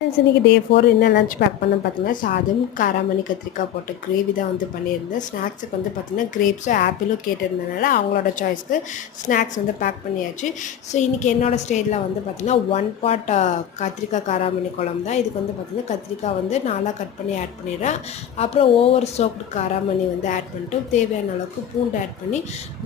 Friends இன்றைக்கி டே 4 என்ன lunch back பண்ண பார்த்தீங்கன்னா சாதம் காராமணி கத்திரிக்காய் போட்ட கிரேவி தான் வந்து பண்ணியிருந்தேன். ஸ்நாக்ஸுக்கு வந்து பார்த்திங்கன்னா கிரேப்ஸும் ஆப்பிளும் கேட்டிருந்தனால அவங்களோட சாய்ஸ்க்கு ஸ்நாக்ஸ் வந்து பேக் பண்ணியாச்சு. ஸோ இன்றைக்கி என்னோடய ஸ்டைலில் வந்து பார்த்திங்கன்னா 1 பாட் கத்திரிக்காய் காராமணி குழம்பு தான். இதுக்கு வந்து பார்த்திங்கன்னா கத்திரிக்காய் வந்து 4 கட் பண்ணி ஆட் பண்ணிடுறேன். அப்புறம் ஓவர் சோக்டு காராமணி வந்து ஆட் பண்ணிட்டு தேவையான அளவுக்கு பூண்டு ஆட் பண்ணி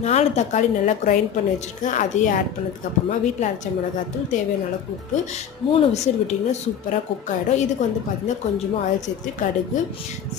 4 தக்காளி நல்லா கிரைண்ட் பண்ணி வச்சுருக்கேன். அதையும் ஆட் பண்ணதுக்கப்புறமா வீட்டில் அரைச்ச மிளகாத்தூள் தேவையான அளவுக்கு உப்பு 3 விசில் விட்டிங்கன்னா சூப்பராக குக் ஆகிடும். இதுக்கு வந்து பார்த்திங்கன்னா கொஞ்சமாக ஆயில் சேர்த்து கடுகு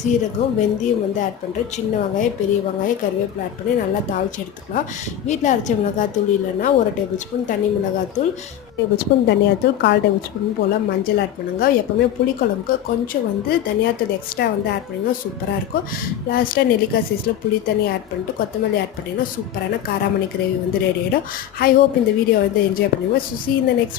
சீரகம் வெந்தயம் வந்து ஆட் பண்ணுறேன். சின்ன வெங்காயம் பெரிய வெங்காயம் கருவேப்பிலை ஆட் பண்ணி நல்லா தாளித்து எடுத்துக்கலாம். வீட்டில் அரைச்ச மிளகாத்தூள் இல்லைன்னா 1 டேபிள் ஸ்பூன் தனி மிளகாத்தூள், டேபிள் ஸ்பூன் தனியாத்தூள், 1/4 டேபிள் ஸ்பூன் போல் மஞ்சள் ஆட் பண்ணுங்கள். எப்போவுமே புளிக்குழம்புக்கு கொஞ்சம் வந்து தனியாத்தூள் எக்ஸ்ட்ரா வந்து ஆட் பண்ணிங்கன்னா சூப்பராக இருக்கும். லாஸ்ட்டாக நெல்லிக்காய் சைஸில் புளி தண்ணி ஆட் பண்ணிட்டு கொத்தமல்லி ஆட் பண்ணிங்கன்னா சூப்பரான காராமணி கிரேவி வந்து ரெடி ஆகிடும். ஐ ஹோப் இந்த வீடியோ வந்து என்ஜாய் பண்ணுவீங்க. So see you in the next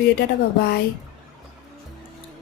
video. Tata bye.